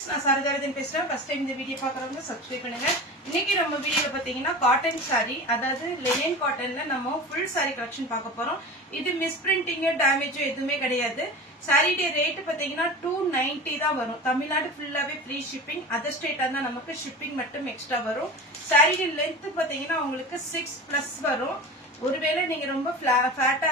நான் சாரதாரதன் பேசுறேன். First time இந்த வீடியோ பார்க்கறவங்க சப்ஸ்கிரைப் பண்ணுங்க. இன்னைக்கு நம்ம வீடியோல பாத்தீங்கன்னா காட்டன் சாரி, அதாவது லெனின் காட்டன்ல நம்ம ஃபுல் சாரி கலெக்ஷன் பார்க்க போறோம். இது மிஸ் பிரிண்டிங் டேமேஜ் எதுவுமே கிடையாது. சாரியோட ரேட் பாத்தீங்கன்னா 290 தான் வரும். தமிழ்நாடு ஃபுல்லாவே ஃப்ரீ ஷிப்பிங். அதர் ஸ்டேட்டா இருந்தா நமக்கு ஷிப்பிங் மட்டும் எக்ஸ்ட்ரா வரும். சாரியோட லென்த் பாத்தீங்கன்னா உங்களுக்கு 6+ வரும். ஒருவேளை நீங்க ரொம்ப ஃபேட்டா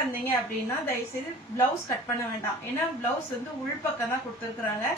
இருந்தீங்க அப்படின்னா தயவுசெய்து பிளவுஸ் கட் பண்ண வேண்டாம். ஏன்னா பிளவுஸ் வந்து உள்பக்கம் தான் கொடுத்துருக்காங்க.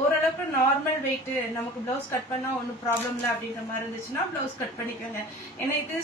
ஓரளவுக்கு நார்மல் வெயிட் நமக்கு பிளவுஸ் கட் பண்ணா ஒன்னும் ப்ராப்ளம் இல்லை அப்படின்ற மாதிரி இருந்துச்சுன்னா பிளவுஸ் கட் பண்ணிக்கோங்க. ஏன்னா இது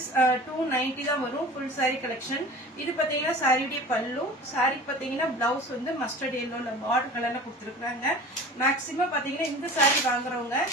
290 தான் வரும் ஃபுல் சாரி கலெக்ஷன். இது பாத்தீங்கன்னா சாரியுடைய பல்லு. சாரி பாத்தீங்கன்னா பிளவுஸ் வந்து மஸ்டர்ட் எல்லோல பார்டர் கலர்ல கொடுத்துருக்காங்க. மேக்சிமம் பாத்தீங்கன்னா இந்த சாரி வாங்குறவங்க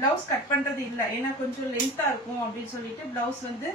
பிளவுஸ் கட் பண்றது இல்ல, ஏன்னா கொஞ்சம் லென்த்தா இருக்கும் அப்படின்னு சொல்லிட்டு பிளவுஸ் வந்து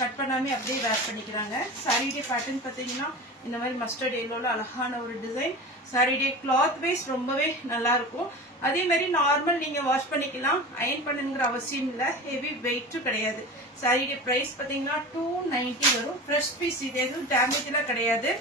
கட் பண்ணாமே அப்படியே வேர் பண்ணிக்கிறாங்க. சாரியுடைய பேட்டர்ன் பாத்தீங்கன்னா இந்த மாதிரி மஸ்டர்ட் எல்லோல அழகான ஒரு டிசைன். சாரியுடைய கிளாத் வைஸ் ரொம்பவே நல்லா இருக்கும். அதே மாதிரி நார்மல் நீங்க வாஷ் பண்ணிக்கலாம், அயன் பண்ணுங்கிற அவசியம் இல்ல. ஹெவி வெயிட்டும் கிடையாது. சாரியுடைய பிரைஸ் பாத்தீங்கன்னா 290 வரும். ஃப்ரெஷ் பீஸ், இது எதுவும் டேமேஜ் எல்லாம் கிடையாது.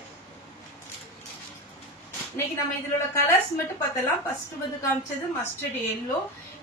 இன்னைக்கு நம்ம இதுல உள்ள கலர்ஸ் மட்டும் பார்த்தலாம். ஃபர்ஸ்ட் வந்து காமிச்சது மஸ்டர்ட் எல்லோ,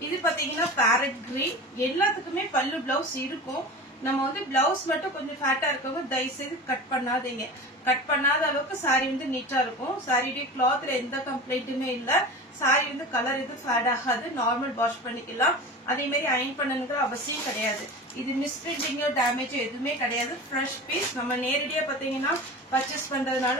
இது பாத்தீங்கன்னா பேரட் கிரீன். எல்லாத்துக்குமே பல்லு பிளவுஸ் இருக்கும். நம்ம வந்து பிளவுஸ் மட்டும் கொஞ்சம் ஃபேட்டா இருக்கவங்க தயவுசெய்து கட் பண்ணாதீங்க. கட் பண்ணாத அளவுக்கு சாரி வந்து நீட்டா இருக்கும். சாரியுடைய கிளாத்ல எந்த கம்ப்ளைண்ட்டுமே இல்ல. சாரி வந்து கலர் எதுவும் ஃபேட் ஆகாது. நார்மல் வாஷ் பண்ணிக்கலாம். அதே மாதிரி அயன் பண்ணணுங்கிற அவசியம் கிடையாது. இது மிஸ் பிரிண்டிங் டேமேஜ் எதுவுமே கிடையாது. Fresh piece. நம்ம நேரடியா பாத்தீங்கன்னா பர்ச்சேஸ் பண்றதுனால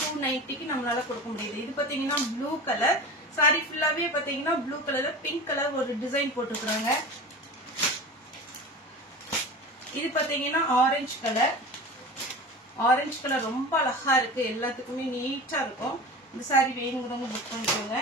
290க்கு நம்மளால கொடுக்க முடியுது. இது பாத்தீங்கன்னா ப்ளூ கலர். சாரி ஃபுல்லாவே பாத்தீங்கன்னா ப்ளூ கலர்ல பிங்க் கலர் ஒரு டிசைன் போட்டுக்கிறாங்க. இது பாத்தீங்கன்னா ஆரஞ்சு கலர். ஆரஞ்சு கலர் ரொம்ப அழகா இருக்கு. எல்லாத்துக்குமே நீட்டா இருக்கும். இந்த சாரி வேணுங்கிறவங்க புக் பண்ணிக்கோங்க.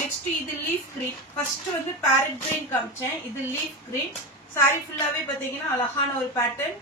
நெக்ஸ்ட் இது லீஃப் கிரீன். ஃபர்ஸ்ட் வந்து பேரட் கிரீன் காமிச்சேன். இது லீஃப் கிரீன். சாரி ஃபுல்லாவே பாத்தீங்கன்னா அழகான ஒரு பேட்டர்ன்.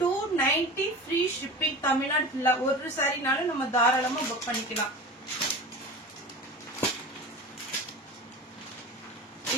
290 ஃப்ரீ ஷிப்பிங் தமிழ்நாடு ஃபுல்லா. ஒரு சாரினாலும் நம்ம தாராளமா புக் பண்ணிக்கலாம்.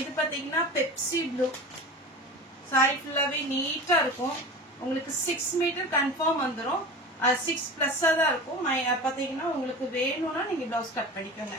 இது பாத்தீங்கன்னா பெப்சி ப்ளூ. சாரி ஃபுல்லாவே நீட்டா இருக்கும். உங்களுக்கு 6 மீட்டர் கன்ஃபார்ம் வந்துடும். 6+ தான் இருக்கும். பாத்தீங்கன்னா உங்களுக்கு வேணும்னா நீங்க பிளவுஸ் கட் பண்ணிக்கோங்க.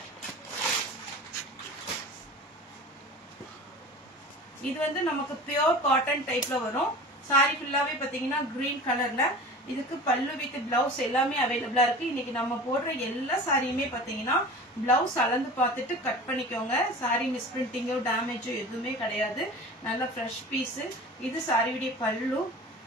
இது வந்து நமக்கு பியூர் காட்டன் டைப்ல வரும். சாரி ஃபுல்லாவே பாத்தீங்கன்னா கிரீன் கலர்ல. இதுக்கு பல்லு வித் பிளவுஸ் எல்லாமே அவைலபிளா இருக்கு. இன்னைக்கு நம்ம போடுற எல்லா சாரியுமே பாத்தீங்கன்னா பிளவுஸ் அளந்து பார்த்துட்டு கட் பண்ணிக்கோங்க. சாரி மிஸ் பிரிண்டிங்கோ டேமேஜோ எதுவுமே கிடையாது. நல்ல ஃப்ரெஷ் பீஸ். இது சாரியுடைய பல்லு,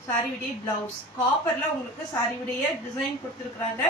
சாரியுடைய பிளவுஸ். காப்பர்ல உங்களுக்கு சாரியுடைய டிசைன் கொடுத்துருக்காங்க.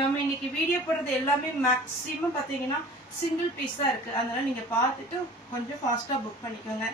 நம்ம இன்னைக்கு வீடியோ போடுறது எல்லாமே மேக்சிமம் பாத்தீங்கன்னா சிங்கிள் பீஸ் தான் இருக்கு. அதனால நீங்க பார்த்துட்டு கொஞ்சம் ஃபாஸ்டா புக் பண்ணிக்கோங்க.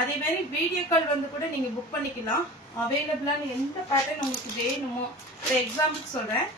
அதே மாதிரி வீடியோ கால் வந்து கூட நீங்க புக் பண்ணிக்கலாம். அவைலபிளான எந்த பேட்டர்ன் உங்களுக்கு வேணுமோ, ஒரு எக்ஸாம்பிள் சொல்றேன்.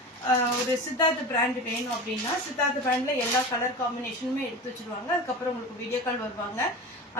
ஒரு சித்தார்த் பிராண்ட் வேணும் அப்படின்னா சித்தார்த் பிராண்ட்ல எல்லா கலர் காம்பினேஷனுமே எடுத்து வச்சிருவாங்க. அதுக்கப்புறம் உங்களுக்கு வீடியோ கால் வருவாங்க.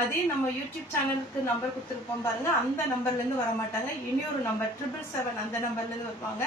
அதே நம்ம யூடியூப் சேனலுக்கு நம்பர் கொடுத்துருப்போம் பாருங்க, அந்த நம்பர்ல இருந்து வர மாட்டாங்க. இன்னொரு நம்பர் 777 அந்த நம்பர்ல இருந்து வருவாங்க.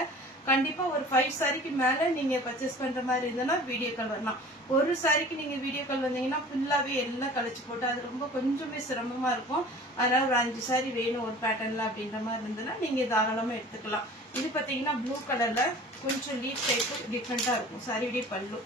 கண்டிப்பா ஒரு 5 சாரிக்கு மேல நீங்க பர்ச்சேஸ் பண்ற மாதிரி இருந்ததுன்னா வீடியோ கால் வரலாம். ஒரு சாரிக்கு நீங்க வீடியோ கால் வந்தீங்கன்னா ஃபுல்லாவே எல்லாம் கழிச்சு போட்டு அது ரொம்ப கொஞ்சமே சிரமமா இருக்கும். அதனால ஒரு 5 சாரி வேணும் ஒரு பேட்டர்ன்ல அப்படின்ற மாதிரி இருந்ததுன்னா நீங்க தாராளமா எடுத்துக்கலாம். இது பாத்தீங்கன்னா ப்ளூ கலர்ல கொஞ்சம் லீஃப் டைப் டிஃப்ரெண்டா இருக்கும். சாரியுடைய பல்லு.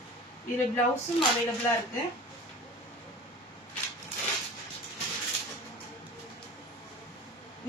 இதுல பிளவுஸும் அவைலபிளா இருக்கு.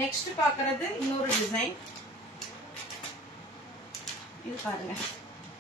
நெக்ஸ்ட் பாக்குறது இன்னொரு டிசைன். இது பாருங்க,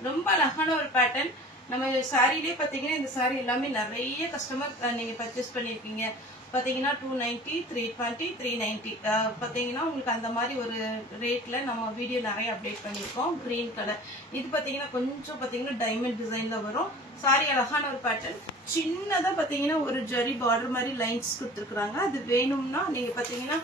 ரொம்ப அழகான ஒரு பேட்டர்ன். நம்ம சாரிலே பாத்தீங்கன்னா இந்த சாரி எல்லாமே நிறைய கஸ்டமர் நீங்க பர்ச்சேஸ் பண்ணிருக்கீங்க. பாத்தீங்கன்னா 290, 320, 390 பாத்தீங்கன்னா உங்களுக்கு அந்த மாதிரி ஒரு ரேட்ல நம்ம வீடியோ நிறைய அப்டேட் பண்ணிருக்கோம். Green colour. இது பாத்தீங்கன்னா கொஞ்சம் பாத்தீங்கன்னா டைமண்ட் டிசைன்ல வரும். சாரி அழகான ஒரு பேட்டர்ன். சின்னதா பாத்தீங்கன்னா ஒரு ஜரி பார்டர் மாதிரி லைன்ஸ் கொடுத்துருக்காங்க. அது வேணும்னா நீங்க பாத்தீங்கன்னா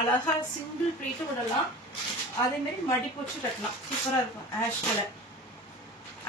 அழகா சிங்கிள் ப்ளீட் விடலாம். அதே மாதிரி மடிப்பூச்சி கட்டலாம். சூப்பரா இருக்கும். Ash colour.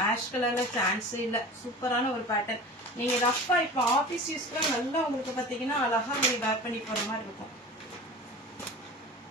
ஆஷ் கலர்ல சான்ஸ் இல்ல. சூப்பரான ஒரு பேட்டர்ன். நீங்க ரஃபா இப்ப ஆபீஸ் யூஸ்க்கு நல்லா உங்களுக்கு பாத்தீங்கன்னா அழகா நீங்க வேர் பண்ணி போற மாதிரி இருக்கும்.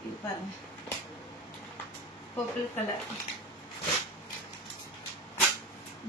இது பாருங்க, purple colour,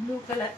blue colour.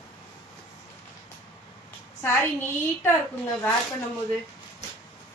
Sorry நீட்டா இருக்குங்க வேர் பண்ணும் போது.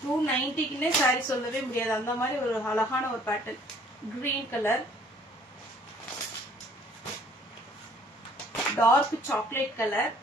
290க்குன்னே சாரி சொல்லவே முடியாது. அந்த மாதிரி ஒரு அழகான ஒரு pattern. Green colour, dark chocolate colour,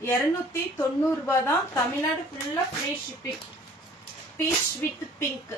290 ரூபாய் தான். தமிழ்நாடு ஃபுல்லா free shipping. Peach with pink.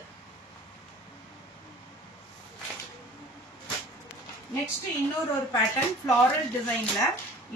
Next இன்னொரு பேட்டர்ன் ஃப்ளாரல் டிசைன்ல.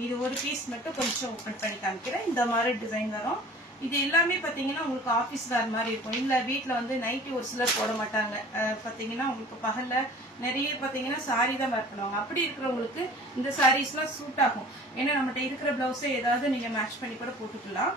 இது ஒரு பீஸ் மட்டும் கொஞ்சம் ஓபன் பண்ணி காமிக்கிறேன். இந்த மாதிரி டிசைன் வரும். இது எல்லாமே பாத்தீங்கன்னா உங்களுக்கு ஆபீஸ் வேர் மாதிரி இருக்கும். இல்ல வீட்ல வந்து நைட்டி ஒரு சிலர் போட மாட்டாங்க. பாத்தீங்கன்னா உங்களுக்கு பகல்ல நிறைய பாத்தீங்கன்னா சாரி தான் வேர் பண்ணுவாங்க. அப்படி இருக்கிறவங்களுக்கு இந்த சாரீஸ்லாம் சூட் ஆகும். ஏன்னா நம்மகிட்ட இருக்கிற பிளவுஸை ஏதாவது நீங்க மேட்ச் பண்ணி கூட போட்டுக்கலாம்.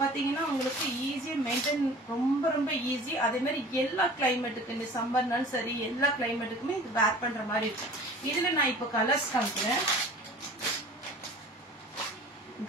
பாத்தீங்கன்னா உங்களுக்கு ஈஸியா மெயின்டைன், ரொம்ப ரொம்ப ஈஸி. அதே மாதிரி எல்லா கிளைமேட்டுக்கு, இந்த சம்மர்னாலும் சரி எல்லா கிளைமேட்டுக்குமே இது வேர் பண்ற மாதிரி இருக்கும். இதுல நான் இப்ப கலர்ஸ் காமிக்கிறேன்.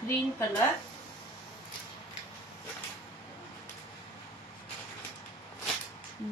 Green colour,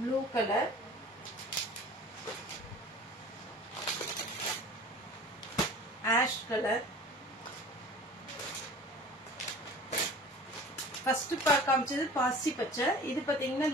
blue colour, ash colour. First காமிச்சது பாசி பச்சை. இது பாத்தீங்கன்னா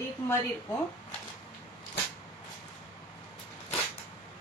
லீஃப் மாதிரி இருக்கும்.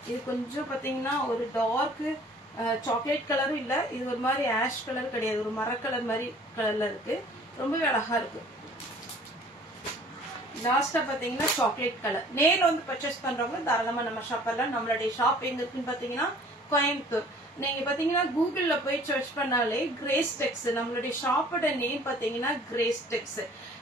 இது கொஞ்சம் பாத்தீங்கன்னா ஒரு டார்க் சாக்லேட் கலரும் இல்ல, இது ஒரு மாதிரி ஆஷ் கலர் கிடையாது, ஒரு மர கலர் மாதிரி கலர்ல இருக்கு. ரொம்பவே அழகா இருக்கு. லாஸ்டா பாத்தீங்கன்னா சாக்லேட் கலர். நேர்ல வந்து பர்ச்சேஸ் பண்றவங்க தாராளமா நம்ம ஷாப்ல. நம்மளுடைய ஷாப் எங்க இருக்குன்னு பாத்தீங்கன்னா கோயம்புத்தூர். நீங்க பாத்தீங்கன்னா கூகுள்ல போய் சர்ச் பண்ணாலே கிரேஸ் டெக்ஸ், நம்மளுடைய ஷாப்போட நேம் பாத்தீங்கன்னா கிரேஸ் டெக்ஸ்.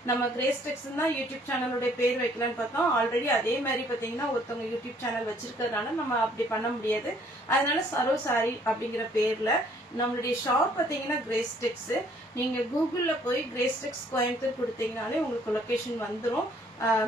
நம்ம கிரேஸ் டெக்ஸ் தான் யூடியூப் சேனலோட பேர் வைக்கலான்னு பார்த்தோம். ஆல்ரெடி அதே மாதிரி பாத்தீங்கன்னா ஒருத்தவங்க யூடியூப் சேனல் வச்சிருக்கிறதுனால நம்ம அப்படி பண்ண முடியாது. அதனால சரோ சாரி அப்படிங்கிற பேர்ல நம்மளுடைய ஷாப் பாத்தீங்கன்னா கிரேஸ் டெக்ஸ். நீங்க கூகுள்ல போய் கிரேஸ் டெக்ஸ் கோயம்புத்தூர் கொடுத்தீங்கனாலே உங்களுக்கு லொகேஷன் வந்துடும்.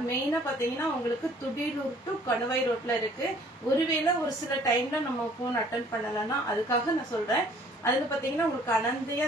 மெயினா பாத்தீங்கன்னா உங்களுக்கு துடியலூர் டு கணவாய் ரோட்ல இருக்கு. ஒருவேளை ஒரு சில டைம்ல நம்ம போன் அட்டன் பண்ணலன்னா அதுக்காக நான் சொல்றேன். அதுல பாத்தீங்கன்னா உங்களுக்கு அனந்தியா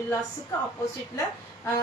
வில்லாஸுக்கு ஆப்போசிட்ல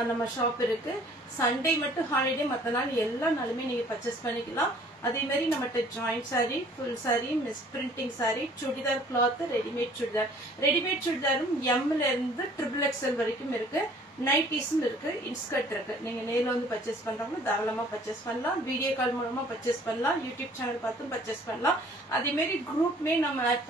நம்ம ஷாப் இருக்கு. சண்டே மட்டும் ஹாலிடே, மற்ற நாள் எல்லா நாளுமே நீங்க பர்ச்சேஸ் பண்ணிக்கலாம். அதே மாதிரி நம்மகிட்ட joint sari, full sari, miss printing sari, churidar cloth, readymade சுடிதாரும் எம்ல இருந்து XXXL வரைக்கும் இருக்கு. நைட்டிஸும் இருக்கு, இன்ஸ்கர்ட் இருக்கு. நீங்க நேர்ல வந்து பர்ச்சேஸ் பண்றவங்க தாராளமா பர்ச்சேஸ் பண்ணலாம். வீடியோ கால் மூலமா பர்ச்சேஸ் பண்ணலாம். யூடியூப் சேனல் பார்த்தும் பர்ச்சேஸ் பண்ணலாம். அதே மாதிரி குரூப்மே நம்ம ஆட்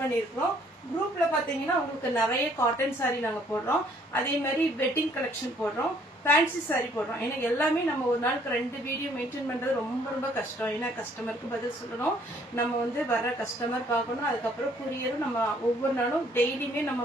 பண்ணிருக்கோம். குரூப்ல பாத்தீங்கன்னா உங்களுக்கு நிறைய காட்டன் சாரி நாங்க போடுறோம். அதே மாதிரி வெட்டிங் கலெக்ஷன் போடுறோம், ஃபேன்சி சாரி போடுறோம். ஏன்னா எல்லாமே நம்ம ஒரு நாளுக்கு 2 வீடியோ மெயின்டைன் பண்றது ரொம்ப ரொம்ப கஷ்டம். ஏன்னா கஸ்டமருக்கு பதில் சொல்லணும், நம்ம வந்து வர்ற கஸ்டமர் பார்க்கணும், அதுக்கப்புறம் குரியரும் நம்ம ஒவ்வொரு நாளும் டெய்லியுமே நம்ம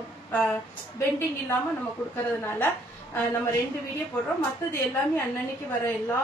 பெண்டிங் இல்லாம நம்ம கொடுக்கறதுனால நம்ம 2 வீடியோ போடுறோம். மற்றது எல்லாமே அன்னன்னைக்கு வர எல்லா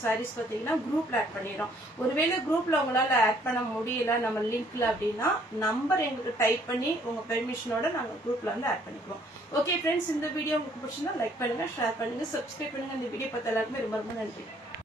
சாரீஸ் பாத்தீங்கன்னா குரூப்ல ஆட் பண்ணிடுறோம். ஒருவேளை குரூப்ல உங்களால ஆட் பண்ண முடியல நம்ம லிங்க்ல அப்படின்னா நம்பர் எங்களுக்கு டைப் பண்ணி உங்க பெர்மிஷனோட நாங்க குரூப்ல வந்து ஆட் பண்ணிக்குவோம். ஓகே ஃப்ரெண்ட்ஸ், இந்த வீடியோ உங்களுக்கு பிடிச்சிருந்தா லைக் பண்ணுங்க, ஷேர் பண்ணுங்க, சப்ஸ்கிரைப் பண்ணுங்க. இந்த வீடியோ பார்த்த எல்லாருக்குமே ரொம்ப ரொம்ப நன்றி.